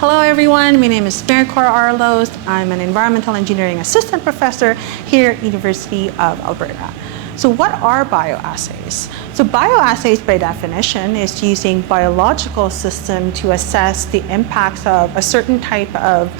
Hello everyone, my name is Maricor Arlos. I'm an environmental engineering assistant professor here at University of Alberta. So what are bioassays? So bioassays by definition is using biological system to assess the impacts of a certain type of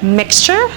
mixture,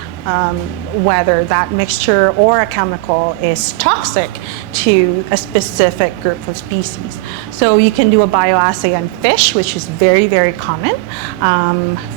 whether that mixture or a chemical is toxic to a specific group of species. So you can do a bioassay on fish, which is very, very common.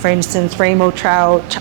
For instance, rainbow trout,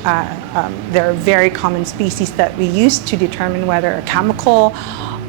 they're very common species that we use to determine whether a chemical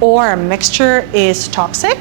or a mixture is toxic.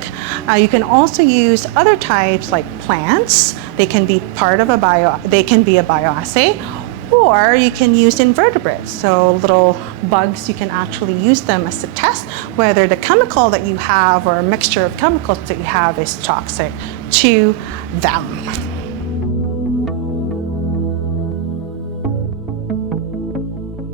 You can also use other types like plants. They can be part of a bioassay. Or you can use invertebrates, so little bugs, you can actually use them as a test whether the chemical that you have or a mixture of chemicals that you have is toxic to them.